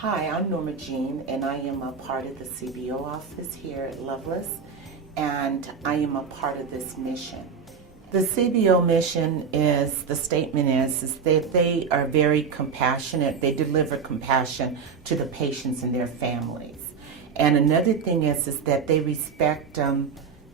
Hi, I'm Norma Jean, and I am a part of the CBO office here at Lovelace, and I am a part of this mission. The CBO mission is, the statement is that they are very compassionate. They deliver compassion to the patients and their families. And another thing is that they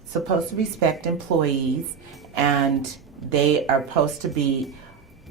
supposed to respect employees, and they are supposed to be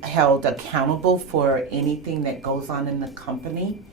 held accountable for anything that goes on in the company.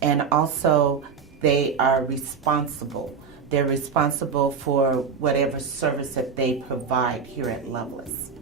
And also, they are responsible. They're responsible for whatever service that they provide here at Lovelace.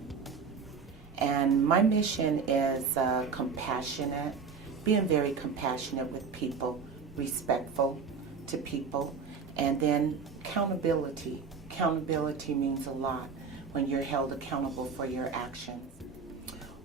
And my mission is compassionate, being very compassionate with people, respectful to people, and then accountability. Accountability means a lot when you're held accountable for your actions.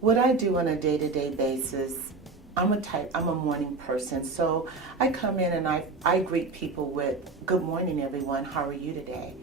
What I do on a day-to-day basis, I'm a morning person, so I come in and I greet people with, "Good morning, everyone, how are you today?"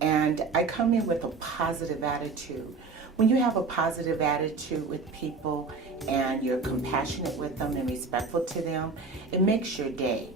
And I come in with a positive attitude. When you have a positive attitude with people and you're compassionate with them and respectful to them, it makes your day.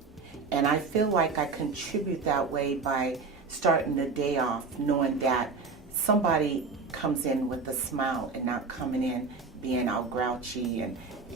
And I feel like I contribute that way by starting the day off knowing that somebody comes in with a smile and not coming in being all grouchy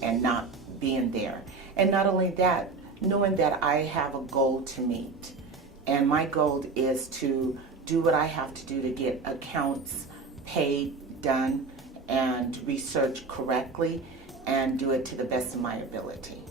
and not being there. And not only that, knowing that I have a goal to meet. And my goal is to do what I have to do to get accounts paid, done, and research correctly, and do it to the best of my ability.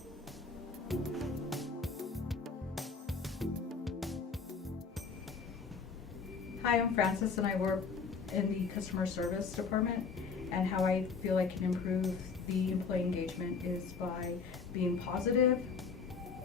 Hi, I'm Frances, and I work in the customer service department. And how I feel I can improve the employee engagement is by being positive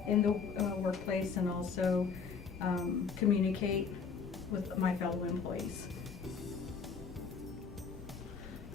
in the workplace and also communicate with my fellow employees.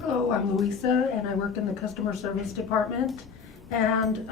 Hello, I'm Louisa, and I work in the customer service department. And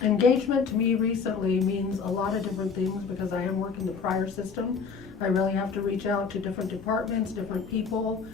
engagement to me recently means a lot of different things because I am working the prior system. I really have to reach out to different departments, different people,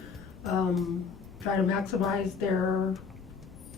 try to maximize their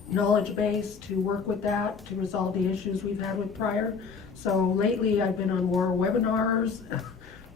knowledge base to work with that, to resolve the issues we've had with prior. So lately I've been on more webinars,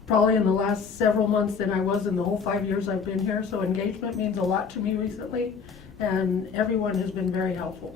probably in the last several months than I was in the whole 5 years I've been here. So engagement means a lot to me recently, and everyone has been very helpful.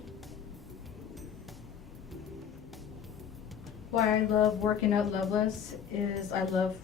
Why I love working at Lovelace is I love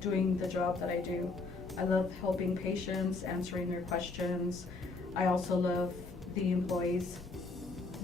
doing the job that I do. I love helping patients, answering their questions. I also love the employees.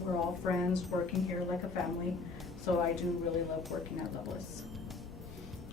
We're all friends, working here like a family. So I do really love working at Lovelace.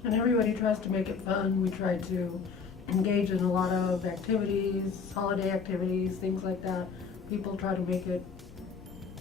And everybody tries to make it fun. We try to engage in a lot of activities, holiday activities, things like that. People try to make it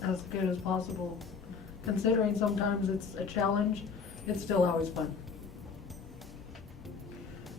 as good as possible. Considering sometimes it's a challenge, it's still always fun.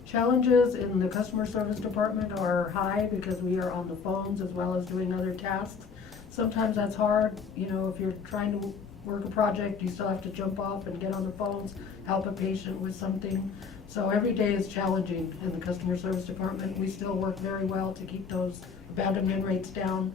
Challenges in the customer service department are high because we are on the phones as well as doing other tasks. Sometimes that's hard. You know, if you're trying to work a project, you still have to jump off and get on the phones, help a patient with something. So every day is challenging in the customer service department. We still work very well to keep those abandonment rates down.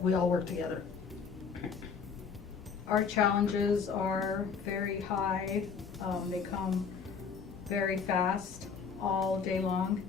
We all work together. Our challenges are very high. They come very fast all day long.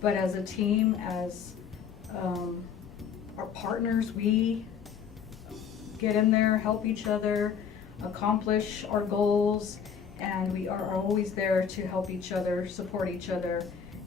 But as a team, as our partners, we get in there, help each other, accomplish our goals, and we are always there to help each other, support each other,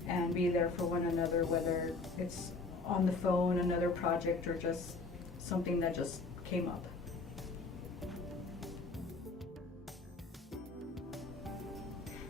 and be there for one another, whether it's on the phone, another project, or just something that just came up.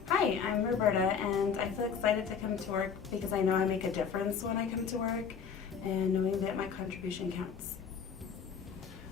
Hi, I'm Roberta, and I feel excited to come to work because I know I make a difference when I come to work and knowing that my contribution counts.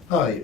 Hi,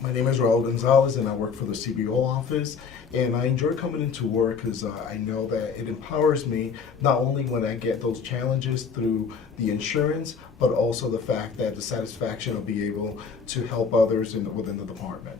my name is Raul Gonzalez and I work for the CBO office, and I enjoy coming into work because I know that it empowers me not only when I get those challenges through the insurance, but also the fact that the satisfaction of being able to help others within the department.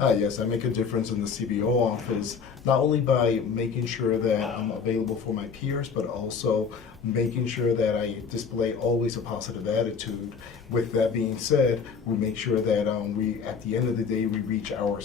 Yes, I make a difference in the CBO office, not only by making sure that I'm available for my peers, but also making sure that I display always a positive attitude. With that being said, we make sure that at the end of the day, we reach our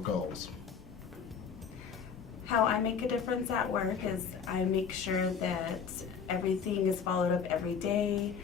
goals. How I make a difference at work is I make sure that everything is followed up every day,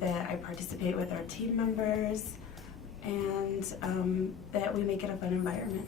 that I participate with our team members, and that we make it a fun environment.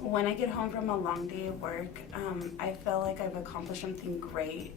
When I get home from a long day of work, I feel like I've accomplished something great.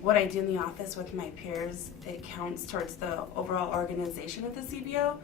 What I do in the office with my peers, it counts towards the overall organization of the CBO.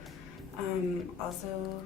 Also,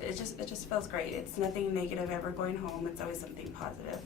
it just feels great. It's nothing negative ever going home. It's always something positive.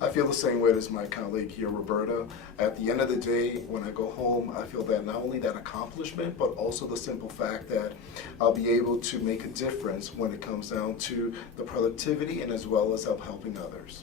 I feel the same way as my colleague here, Roberta. At the end of the day, when I go home, I feel that not only that accomplishment, but also the simple fact that I'll be able to make a difference when it comes down to the productivity and as well as helping others.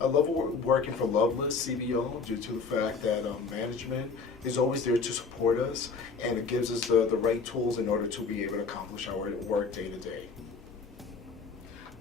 I love working for Lovelace CBO due to the fact that management is always there to support us, and it gives us the right tools in order to be able to accomplish our work day to day.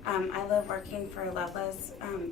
I love working for Lovelace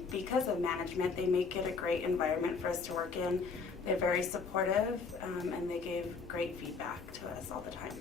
because of management. They make it a great environment for us to work in. They're very supportive, and they give great feedback to us all the time.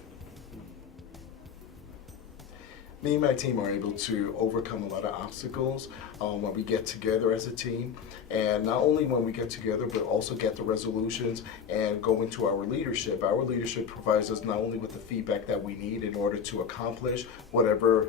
Me and my team are able to overcome a lot of obstacles when we get together as a team, and not only when we get together, but also get the resolutions and go into our leadership. Our leadership provides us not only with the feedback that we need in order to accomplish whatever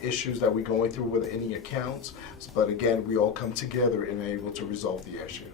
issues that we're going through with any accounts, but again, we all come together and are able to resolve the issue.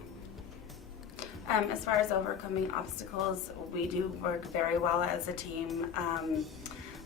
As far as overcoming obstacles, we do work very well as a team.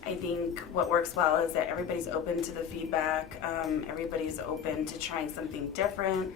I think what works well is that everybody's open to the feedback, everybody's open to trying something different.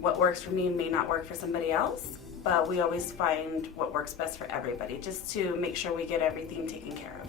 What works for me may not work for somebody else, but we always find what works best for everybody, just to make sure we get everything taken care of.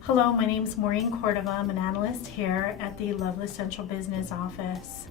Hello, my name is Maureen Cordova. I'm an analyst here at the Lovelace Central Business Office.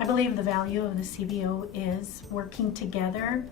I believe the value of the CBO is working together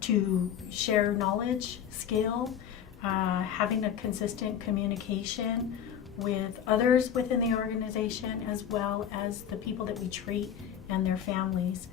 to share knowledge, skill, having a consistent communication with others within the organization, as well as the people that we treat and their families.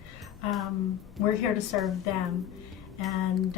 We're here to serve them, and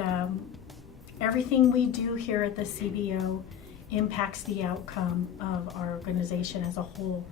everything we do here at the CBO impacts the outcome of our organization as a whole.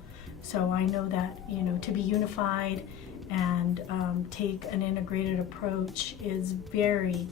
So I know that, to be unified and take an integrated approach is very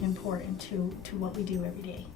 important to what we do every day.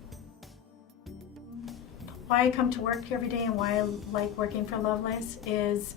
Why I come to work every day and why I like working for Lovelace is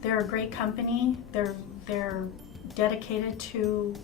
they're a great company. They're dedicated to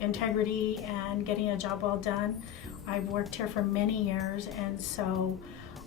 integrity and getting a job well done. I've worked here for many years, and so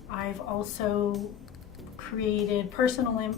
I've also created personal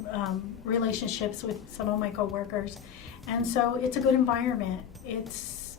relationships with some of my coworkers, and so it's a good environment. It's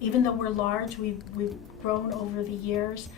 even though we're large, we've grown over the years,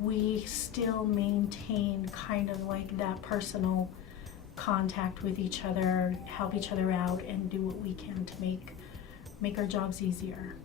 we still maintain kind of like that personal contact with each other, help each other out, and do what we can to make our jobs easier.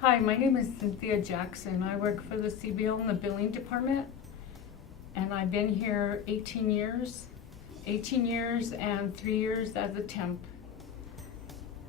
Hi, my name is Cynthia Jackson. I work for the CBO in the billing department, and I've been here 18 years and 3 years as a temp.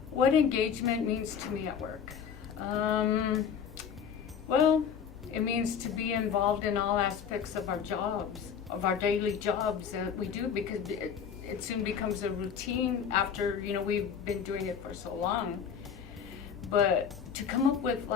What engagement means to me at work? Well, it means to be involved in all aspects of our jobs, of our daily jobs that we do, because it soon becomes a routine after, we've been doing it for so long. But to come up with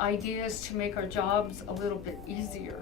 ideas to make our jobs a little bit easier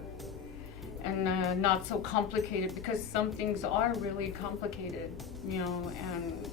and not so complicated, because some things are really complicated, and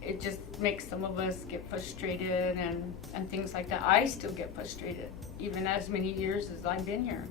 it just makes some of us get frustrated and things like that. I still get frustrated, even as many years as I've been here.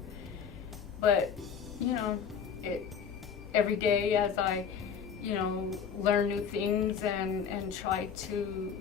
But, every day as I, learn new things and try to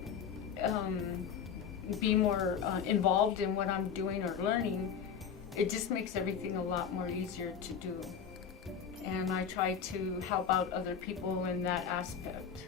be more involved in what I'm doing or learning, it just makes everything a lot more easier to do. and I try to help out other people in that aspect.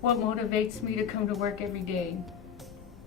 What motivates me to come to work every day?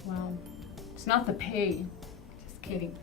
Well, it's not the pay, just kidding.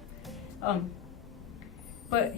But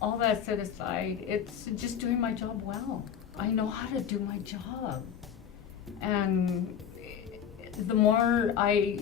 all that set aside, it's just doing my job well. I know how to do my job. And the more I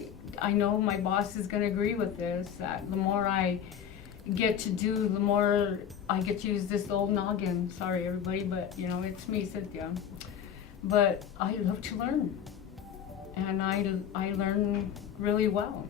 know my boss is gonna agree with this, that the more I get to do, the more I get to use this old noggin. Sorry everybody, but it's me, Cynthia. But I love to learn. And I learn really well.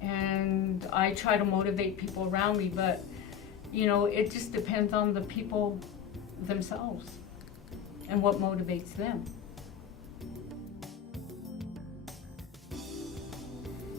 And I try to motivate people around me, but it just depends on the people themselves and what motivates them.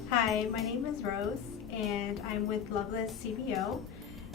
Hi, my name is Rose, and I'm with Lovelace CBO,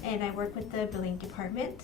and I work with the billing department.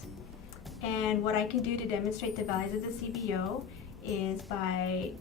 And what I can do to demonstrate the values of the CBO is by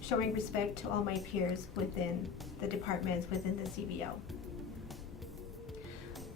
showing respect to all my peers within the departments within the CBO.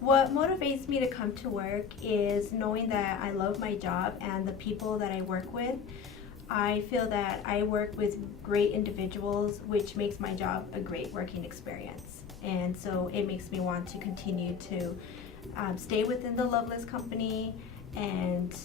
What motivates me to come to work is knowing that I love my job and the people that I work with. I feel that I work with great individuals, which makes my job a great working experience. And so it makes me want to continue to stay within the Lovelace company and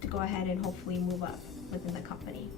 to go ahead and hopefully move up within the company.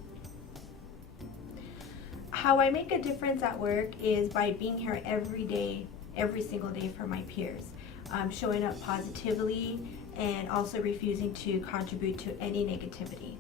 How I make a difference at work is by being here every day, every single day for my peers. Showing up positively and also refusing to contribute to any negativity.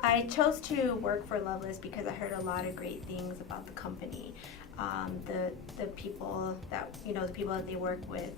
I chose to work for Lovelace because I heard a lot of great things about the company, the people that the people that they work with,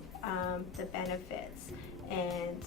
the benefits, and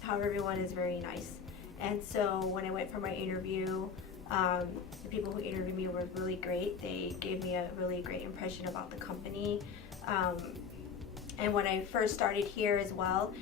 how everyone is very nice. And so when I went for my interview, the people who interviewed me were really great. They gave me a really great impression about the company. And when I first started here as well,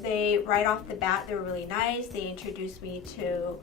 they right off the bat, they were really nice. They introduced me to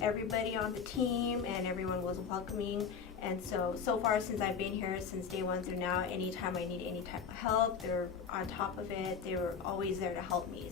everybody on the team, and everyone was welcoming. And so far since I've been here, since day one through now, anytime I need any type of help, they're on top of it. They were always there to help me.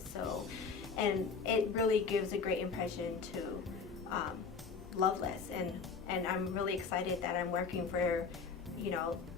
And it really gives a great impression to Lovelace. And I'm really excited that I'm working for,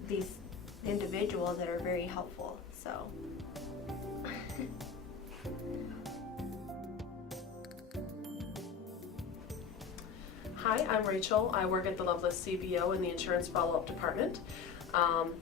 these individuals that are very helpful. So. Hi, I'm Rachel. I work at the Lovelace CBO in the insurance follow-up department.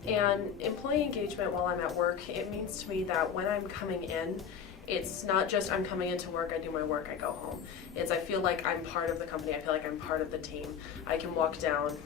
And employee engagement while I'm at work, it means to me that when I'm coming in, it's not just I'm coming into work, I do my work, I go home. It's I feel like I'm part of the company, I feel like I'm part of the team. I can walk down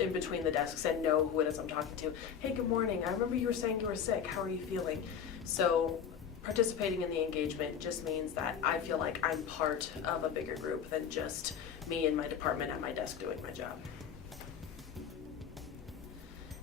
in between the desks and know who it is I'm talking to. Hey, good morning, I remember you were saying you were sick, how are you feeling? So participating in the engagement just means that I feel like I'm part of a bigger group than just me and my department at my desk doing my job.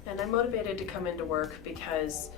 And I'm motivated to come into work because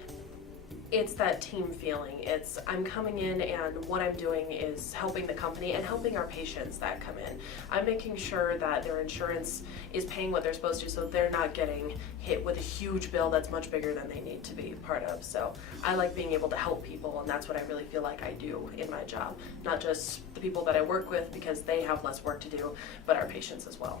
it's that team feeling. It's I'm coming in and what I'm doing is helping the company and helping our patients that come in. I'm making sure that their insurance is paying what they're supposed to so they're not getting hit with a huge bill that's much bigger than they need to be part of. So I like being able to help people, and that's what I really feel like I do in my job. Not just the people that I work with because they have less work to do, but our patients as well.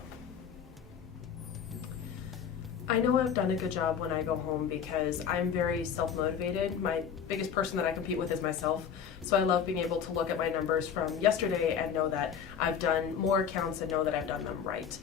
I know I've done a good job when I go home because I'm very self-motivated. My biggest person that I compete with is myself. So I love being able to look at my numbers from yesterday and know that I've done more accounts and know that I've done them right.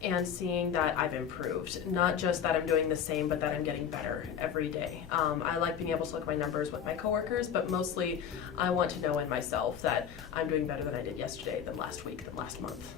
And seeing that I've improved. Not just that I'm doing the same, but that I'm getting better every day. I like being able to look at my numbers with my coworkers, but mostly I want to know in myself that I'm doing better than I did yesterday, than last week, than last month.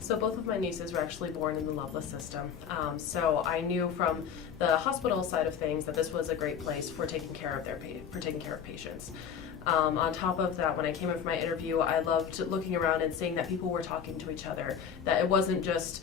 So both of my nieces were actually born in the Lovelace system. So I knew from the hospital side of things that this was a great place for taking care of patients. On top of that, when I came in for my interview, I loved looking around and seeing that people were talking to each other. That it wasn't just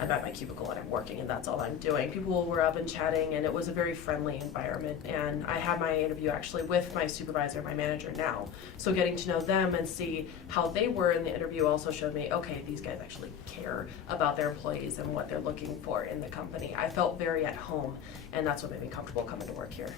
I'm at my cubicle and I'm working and that's all I'm doing. People were up and chatting and it was a very friendly environment, and I had my interview actually with my supervisor, my manager now. So getting to know them and see how they were in the interview also showed me, okay, these guys actually care about their employees and what they're looking for in the company. I felt very at home, and that's what made me comfortable coming to work here.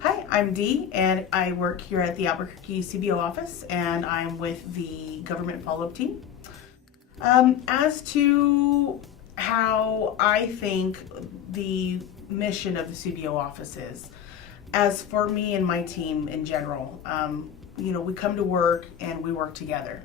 Hi, I'm Dee, and I work here at the Albuquerque CBO office, and I'm with the government follow-up team. As to how I think the mission of the CBO office is, as for me and my team in general, we come to work and we work together.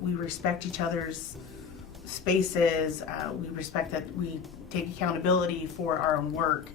We respect each other's spaces. We respect that we take accountability for our own work.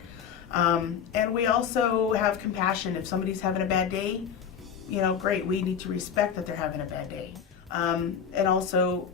And we also have compassion. If somebody's having a bad day, great, we need to respect that they're having a bad day. And also,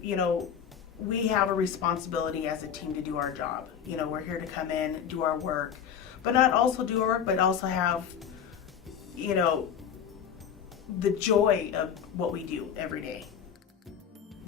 we have a responsibility as a team to do our job. We're here to come in, do our work, but not also do our work, but also have, the joy of what we do every day.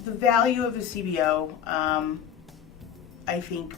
The value of the CBO, I think,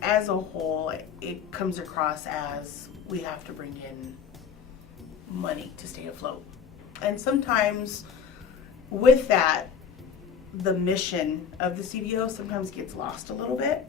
as a whole, it comes across as we have to bring in money to stay afloat. And sometimes with that, the mission of the CBO sometimes gets lost a little bit.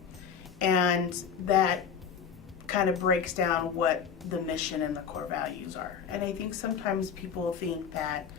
And that kind of breaks down what the mission and the core values are. And I think sometimes people think that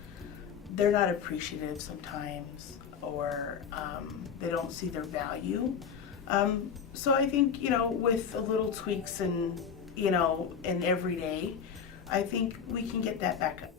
they're not appreciative sometimes, or they don't see their value. So I think, with a little tweaks and, in every day, I think we can get that back up.